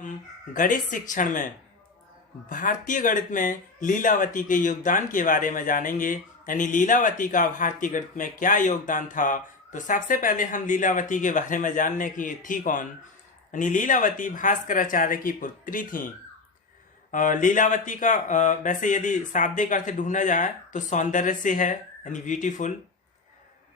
हम गणित शिक्षण में भारतीय गणित में लीलावती के योगदान के बारे में जानेंगे। यानी लीलावती का भारतीय गणित में क्या योगदान था। तो सबसे पहले हम लीलावती के बारे में जानने की थी कौन। यानी लीलावती भास्कराचार्य की पुत्री थी। लीलावती का वैसे यदि शाब्दिक अर्थ ढूंढा जाए तो सौंदर्य से है, यानी ब्यूटीफुल।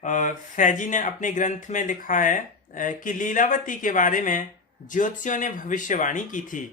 फैजी ने अपने ग्रंथ में लिखा है कि लीलावती के बारे में ज्योतिषियों ने भविष्यवाणी की थी।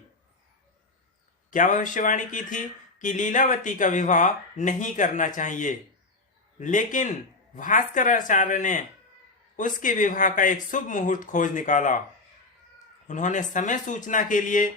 क्या भविष्यवाणी की थी? कि लीलावती का विवाह नहीं करना चाहिए, लेकिन भास्कराचार्य ने उसके विवाह का एक शुभ मुहूर्त खोज निकाला। उन्होंने समय सूचना के लिए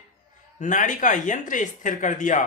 नाड़ी का यंत्र स्थिर कर दिया।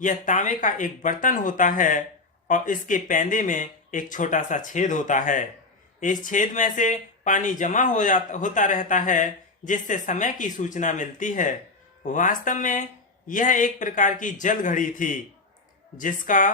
यह तांबे का एक बर्तन होता है और इसके पैंदे में एक छोटा सा छेद होता है। इस छेद में से पानी जमा होता रहता है, जिससे समय की सूचना मिलती है। वास्तव में यह एक प्रकार की जल घड़ी थी, जिसका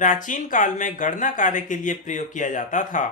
प्राचीन काल में गणना कार्य के लिए प्रयोग किया जाता था।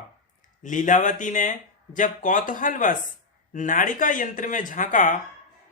लीलावती ने जब कौतूहलवश नाड़िका यंत्र में झांका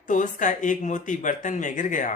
तो उसका एक मोती बर्तन में गिर गया।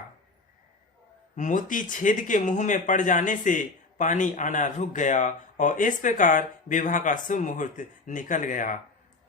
मोती छेद के मुंह में पड़ जाने से पानी आना रुक गया और इस प्रकार विवाह का शुभ मुहूर्त निकल गया।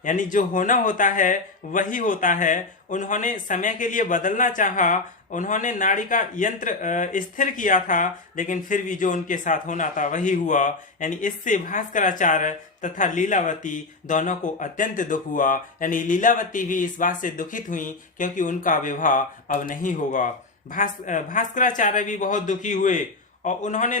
यानी जो होना होता है वही होता है। उन्होंने समय के लिए बदलना चाहा, उन्होंने नाड़ी का यंत्र स्थिर किया था, लेकिन फिर भी जो उनके साथ होना था वही हुआ। यानी इससे भास्कराचार्य तथा लीलावती दोनों को अत्यंत दुख हुआ। यानी लीलावती भी इस बात से दुखित हुई क्योंकि उनका विवाह अब नहीं होगा। भास्कराचार्य भी बहुत दुखी हुए और उन्होंने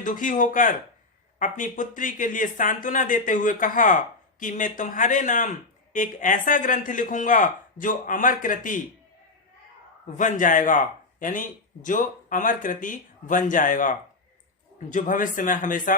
दुखी होकर अपनी पुत्री के लिए सांत्वना देते हुए कहा कि मैं तुम्हारे नाम एक ऐसा ग्रंथ लिखूंगा जो अमर कृति बन जाएगा। यानी जो अमर कृति बन जाएगा, जो भविष्य में हमेशा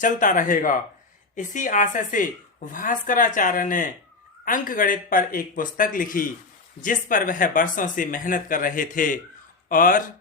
चलता रहेगा। इसी आशय से भास्कराचार्य ने अंक गणित पर एक पुस्तक लिखी, जिस पर वह वर्षों से मेहनत कर रहे थे, और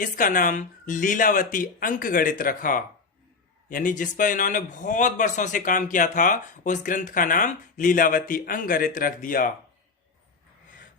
इसका नाम लीलावती अंक गणित रखा। यानी जिस पर इन्होंने बहुत वर्षों से काम किया था, उस ग्रंथ का नाम लीलावती अंक गणित रख दिया।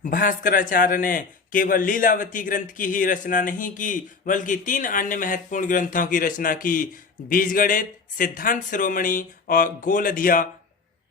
भास्कराचार्य ने केवल लीलावती ग्रंथ की ही रचना नहीं की, बल्कि 3 अन्य महत्वपूर्ण ग्रंथों की रचना की। बीजगणित, सिद्धांत शिरोमणि और गोलधिया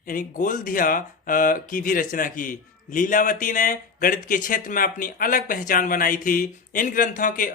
की भी रचना की। लीलावती ने गणित के क्षेत्र में अपनी अलग पहचान बनाई थी। इन ग्रंथों के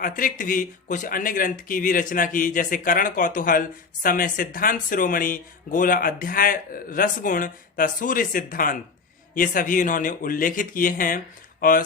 अतिरिक्त भी कुछ अन्य ग्रंथ की भी रचना की, जैसे करण कौतूहल, समय सिद्धांत शिरोमणि, गोला अध्याय, रसगुण तथा सूर्य सिद्धांत, ये सभी उन्होंने उल्लेखित किए हैं। और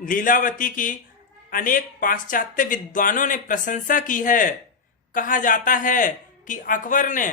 लीलावती की अनेक पाश्चात्य विद्वानों ने प्रशंसा की है। कहा जाता है कि अकबर ने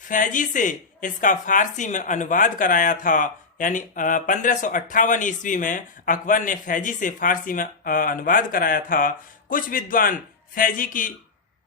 फैजी से इसका फारसी में अनुवाद कराया था। यानी 1558 ईस्वी में अकबर ने फैजी से फारसी में अनुवाद कराया था। कुछ विद्वान फैजी की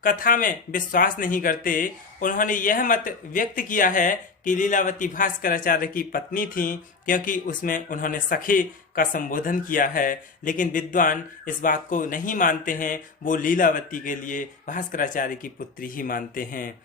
कथा में विश्वास नहीं करते। उन्होंने यह मत व्यक्त किया है कि लीलावती भास्कराचार्य की पत्नी थी, क्योंकि उसमें उन्होंने सखे का संबोधन किया है। लेकिन विद्वान इस बात को नहीं मानते हैं, वो लीलावती के लिए भास्कराचार्य की पुत्री ही मानते हैं।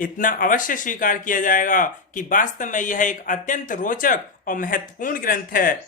इतना अवश्य स्वीकार किया जाएगा कि वास्तव में यह एक अत्यंत रोचक और महत्वपूर्ण ग्रंथ है।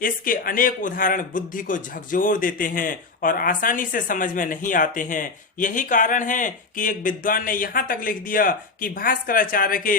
इसके अनेक उदाहरण बुद्धि को झकझोर देते हैं और आसानी से समझ में नहीं आते हैं। यही कारण है कि एक विद्वान ने यहाँ तक लिख दिया कि भास्कराचार्य के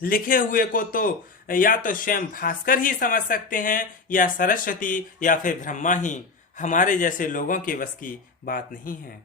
लिखे हुए को तो या तो स्वयं भास्कर ही समझ सकते हैं, या सरस्वती, या फिर ब्रह्मा ही। हमारे जैसे लोगों के बस की बात नहीं है।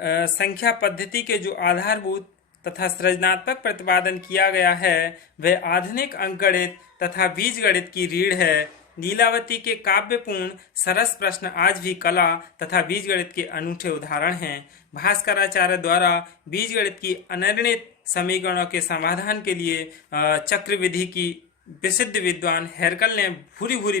संख्या पद्धति के जो आधारभूत तथा सृजनात्मक प्रतिपादन किया गया है, वह आधुनिक अंकगणित तथा बीजगणित की रीढ़ है। लीलावती के काव्यपूर्ण सरस प्रश्न आज भी कला तथा बीजगणित के अनूठे उदाहरण हैं। भास्कराचार्य द्वारा बीजगणित की अनिर्णित समीकरणों के समाधान के लिए चक्रविधि की प्रसिद्ध विद्वान हेरकल ने भूरी भूरी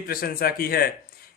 प्रशंसा की है।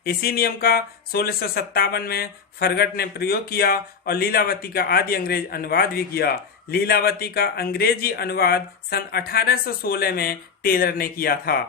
इसी नियम का 1657 में फरगट ने प्रयोग किया और लीलावती का आदि अंग्रेज अनुवाद भी किया। लीलावती का अंग्रेजी अनुवाद सन 1816 में टेलर ने किया था।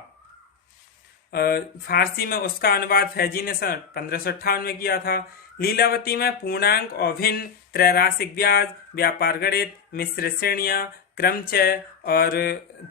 फारसी में उसका अनुवाद फैजी ने सन 1558 में किया था। लीलावती में पूर्णांक, अभिन्न, त्रैराशिक ब्याज, व्यापार गणित, मिश्र श्रेणियां, क्रमचय और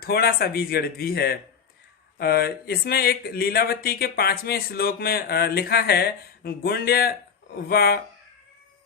थोड़ा सा बीज गणित भी है। इसमें एक लीलावती के 5वें श्लोक में लिखा है, गुण्य व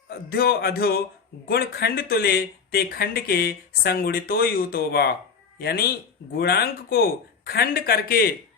अध्यो अध्यो गुण खंड तुले ते खंड के संगुणितो युतो वा, यानी गुणांक को खंड करके,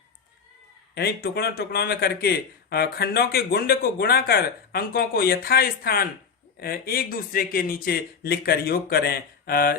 यानी टुकड़ों टुकड़ों में करके खंडों के गुंड को गुणा कर अंकों को यथा स्थान एक दूसरे के नीचे लिखकर योग करें।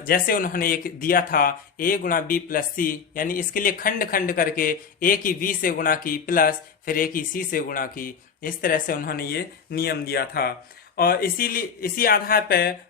जैसे उन्होंने एक दिया था a गुणा बी प्लस सी, यानी इसके लिए खंड खंड करके a की b से गुणा की प्लस फिर a की c से गुणा की। इस तरह से उन्होंने ये नियम दिया था और इसी आधार पर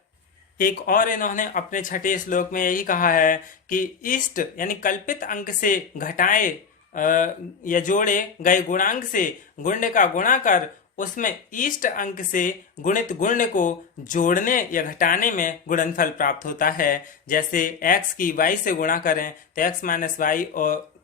एक और इन्होंने अपने 6ठे श्लोक में यही कहा है कि इष्ट यानी कल्पित अंक से घटाए या जोड़े गए गुणांक से गुण्य का गुणा कर उसमें इष्ट अंक से गुणित गुण्य को जोड़ने या घटाने में गुणनफल प्राप्त होता है। जैसे x की y से गुणा करें तो x माइनस वाई और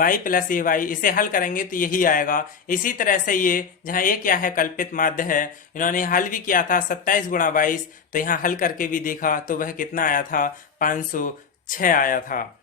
y प्लस ए वाई, इसे हल करेंगे तो यही आएगा। इसी तरह से ये जहाँ a क्या है कल्पित माध्य है, इन्होंने हल भी किया था 27 गुणा 22, तो यहाँ हल करके भी देखा तो वह कितना आया था, 506 आया था।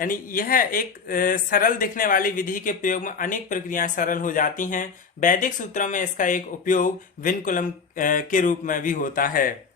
यानी यह एक सरल दिखने वाली विधि के प्रयोग में अनेक प्रक्रियाएं सरल हो जाती हैं। वैदिक सूत्रों में इसका एक उपयोग विनकुलम के रूप में भी होता है।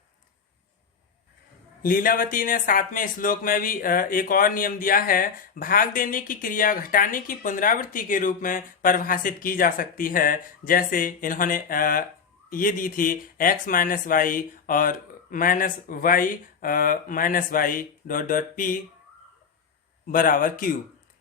लीलावती ने 7वें श्लोक में भी एक और नियम दिया है, भाग देने की क्रिया घटाने की पुनरावृत्ति के रूप में परिभाषित की जा सकती है। जैसे इन्होंने ये दी थी x माइनस वाई और minus y dot dot p बराबर q,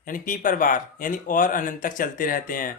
यानी p पर बार, यानी और अनंत तक चलते रहते हैं।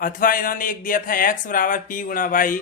अथवा इन्होंने एक दिया था x बराबर p गुणा वाई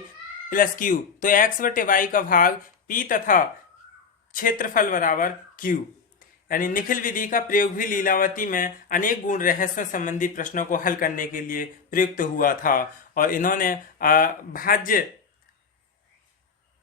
प्लस q, तो x बटे वाई का भाग p तथा क्षेत्रफल बराबर q। यानी निखिल विधि का प्रयोग भी लीलावती में अनेक गुण रहस्य संबंधी प्रश्नों को हल करने के लिए प्रयुक्त हुआ था और इन्होंने भाज्य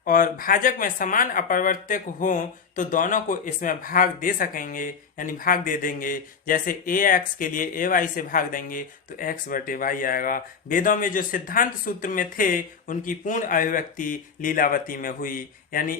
और भाजक में समान अपरिवर्तक हो तो दोनों को इसमें भाग दे सकेंगे, यानी भाग दे देंगे। जैसे ax के लिए ay से भाग देंगे तो x बटे y आएगा। वेदों में जो सिद्धांत सूत्र में थे उनकी पूर्ण अभिव्यक्ति लीलावती में हुई। यानी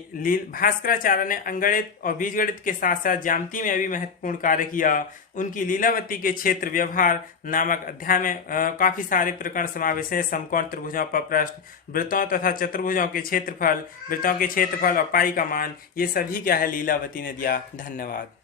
भास्कराचार्य ने अंगणित और बीजगणित के साथ साथ ज्यामिति में भी महत्वपूर्ण कार्य किया। उनकी लीलावती के क्षेत्र व्यवहार नामक अध्याय में काफी सारे प्रकरण समावेश हैं। समकोण त्रिभुजों पर प्रश्न, वृत्तों तथा चतुर्भुजों के क्षेत्रफल, वृत्तों के क्षेत्रफल और पाई का मान, ये सभी क्या है लीलावती ने दिया। धन्यवाद।